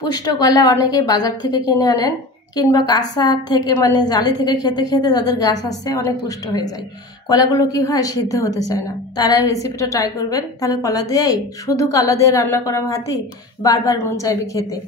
পুষ্ট কলা অনেকেই বাজার থেকে কিনে আনেন কিংবা কাঁচা থেকে মানে জালি থেকে খেতে খেতে যাদের গাছ আছে অনেক পুষ্ট হয়ে যায়। কলাগুলো কি হয়, সিদ্ধ হতে চায় না। তারা এই রেসিপিটা ট্রাই করবেন, তাহলে কলা দিয়েই শুধু কলা দিয়ে রান্না করা ভাতই বারবার মন চাইবে খেতে।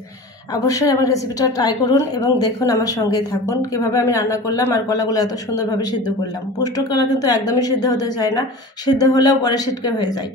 অবশ্যই আমার রেসিপিটা ট্রাই করুন এবং দেখুন, আমার সঙ্গেই থাকুন কীভাবে আমি রান্না করলাম আর কলাগুলো এত সুন্দরভাবে সিদ্ধ করলাম। পুষ্ট কলা কিন্তু একদমই সিদ্ধ হতে চায় না, সিদ্ধ হলেও পরে ছিটকে হয়ে যায়।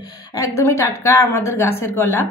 একদমই টাটকা আমাদের গাছের কলা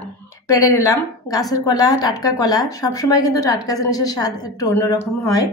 পেড়ে নিলাম। গাছের কলা, টাটকা কলা সবসময় কিন্তু টাটকা জিনিসের স্বাদ একটু অন্যরকম হয়।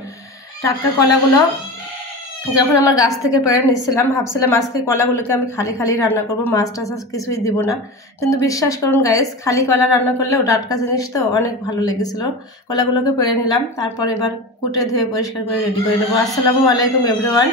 টাটকা কলাগুলো যখন আমার গাছ থেকে পেড়ে নিচ্ছিলাম, ভাবছিলাম আজকে কলাগুলোকে আমি খালি খালি রান্না করবো, মাছ টাছ কিছুই দিব না। কিন্তু বিশ্বাস করুন গাইস, খালি কলা রান্না করলেও টাটকা জিনিস তো অনেক ভালো লেগেছিলো। কলাগুলোকে পেড়ে নিলাম, তারপর এবার কুটে ধুয়ে পরিষ্কার করে রেডি করে নেবো। আসসালামু আলাইকুম everyone,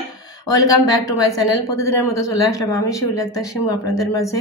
welcome back to my channel. প্রতিদিনের মতো চলে আসলাম আমি শিউলি আক্তার শিমু আপনাদের মাঝে।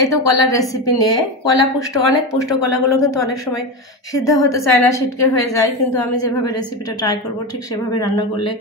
এই তো কলার রেসিপি নিয়ে। কলা পুষ্ট, অনেক পুষ্ট কলাগুলো কিন্তু অনেক সময় সিদ্ধ হতে চায় না, ছিটকে হয়ে যায়। কিন্তু আমি যেভাবে রেসিপিটা ট্রাই করব ঠিক সেভাবে রান্না করলে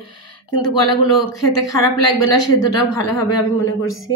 কিন্তু কলাগুলো খেতে খারাপ লাগবে না, সিদ্ধটাও ভালো হবে আমি মনে করছি।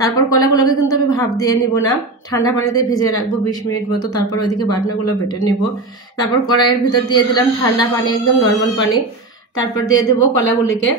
তারপর কলাগুলোকে কিন্তু আমি ভাপ দিয়ে নিব না, ঠান্ডা পানিতে ভিজিয়ে রাখবো 20 মিনিট মতো। তারপর ওইদিকে বাটনাগুলো বেটে নিব। তারপর কড়াইয়ের ভিতর দিয়ে দিলাম ঠান্ডা পানি, একদম নর্মাল পানি। তারপর দিয়ে দেবো কলাগুলিকে।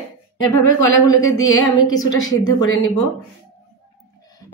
এভাবে কলাগুলোকে দিয়ে আমি কিছুটা সিদ্ধ করে নিব।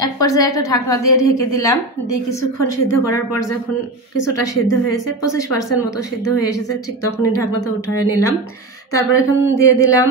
এক পর্যায়ে একটা ঢাকনা দিয়ে ঢেকে দিলাম, দিয়ে কিছুক্ষণ সিদ্ধ করার পর যখন কিছুটা সিদ্ধ হয়েছে, 25% মতো সিদ্ধ হয়ে এসেছে, ঠিক তখনই ঢাকনাতে উঠিয়ে নিলাম। তারপর এখন দিয়ে দিলাম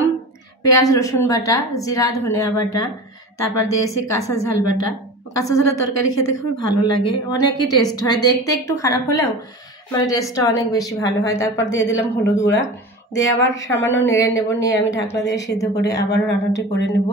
পেঁয়াজ রসুন বাটা, জিরা ধনিয়া বাটা, তারপর দিয়েছি কাঁচা ঝাল বাটা। কাঁচা ঝালের তরকারি খেতে খুবই ভালো লাগে, অনেকই টেস্ট হয়, দেখতে একটু খারাপ হলেও মানে টেস্টটা অনেক বেশি ভালো হয়। তারপর দিয়ে দিলাম হলুদ গুঁড়া, দিয়ে আবার সামান্য নেড়ে নেব, নিয়ে আমি ঢাকনা দিয়ে সিদ্ধ করে আবারও রান্নাটি করে নেব।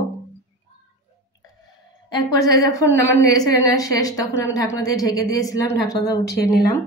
এক পর্যায়ে যখন আমার নেড়ে ছেড়ে নেওয়া শেষ, তখন আমি ঢাকনা দিয়ে ঢেকে দিয়েছিলাম, ঢাকনাটা উঠিয়ে নিলাম।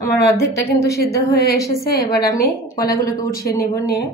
আমার অর্ধেকটা কিন্তু সিদ্ধ হয়ে এসেছে। এবার আমি কলাগুলোকে উঠিয়ে নেব, নিয়ে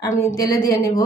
আমি তেলে দিয়ে নেব।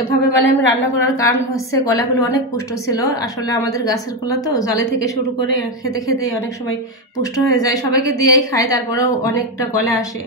এভাবে মানে আমি রান্না করার কারণ হচ্ছে কলাগুলো অনেক পুষ্ট ছিল। আসলে আমাদের গাছের কলা তো জালে থেকে শুরু করে খেতে খেতে অনেক সময় পুষ্ট হয়ে যায়, সবাইকে দিয়েই খায়, তারপরেও অনেকটা কলা আসে,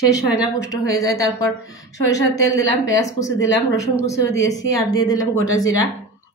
শেষ হয় না, পুষ্ট হয়ে যায়। তারপর সরিষার তেল দিলাম, পেঁয়াজ কুচি দিলাম, রসুন কুচিও দিয়েছি, আর দিয়ে দিলাম গোটা জিরা।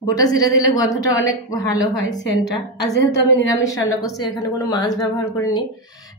গোটা জিরা দিলে গন্ধটা অনেক ভালো হয়, সেন্টটা। আর যেহেতু আমি নিরামিষ রান্না করছি, এখানে কোনো মাছ ব্যবহার করিনি।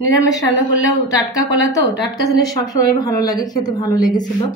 নিরামিষ রান্না করলেও টাটকা কলা তো, টাটকা জিনিস সবসময় ভালো লাগে, খেতে ভালো লেগেছিলো।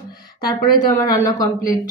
তারপরেই তো আমার রান্না কমপ্লিট,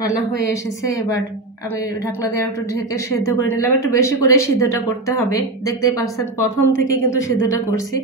রান্না হয়ে এসেছে। এবার আমি ঢাকনা দিয়ে একটু ঢেকে সিদ্ধ করে নিলাম, একটু বেশি করে সিদ্ধটা করতে হবে, দেখতেই পাচ্ছেন প্রথম থেকে কিন্তু সিদ্ধটা করছি।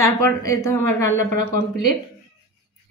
তারপর এই তো আমার রান্না করা কমপ্লিট।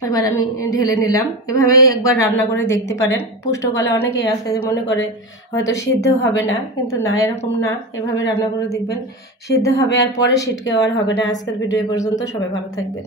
এবার আমি ঢেলে নিলাম। এভাবে একবার রান্না করে দেখতে পারেন। পুষ্ট কলা অনেকেই আছে যে মনে করে হয়তো সিদ্ধ হবে না, কিন্তু না, এরকম না। এভাবে রান্না করে দেখবেন, সিদ্ধ হবে আর পরে ছিটকেও আর হবে না। আজকের ভিডিও পর্যন্ত, সবাই ভালো থাকবেন।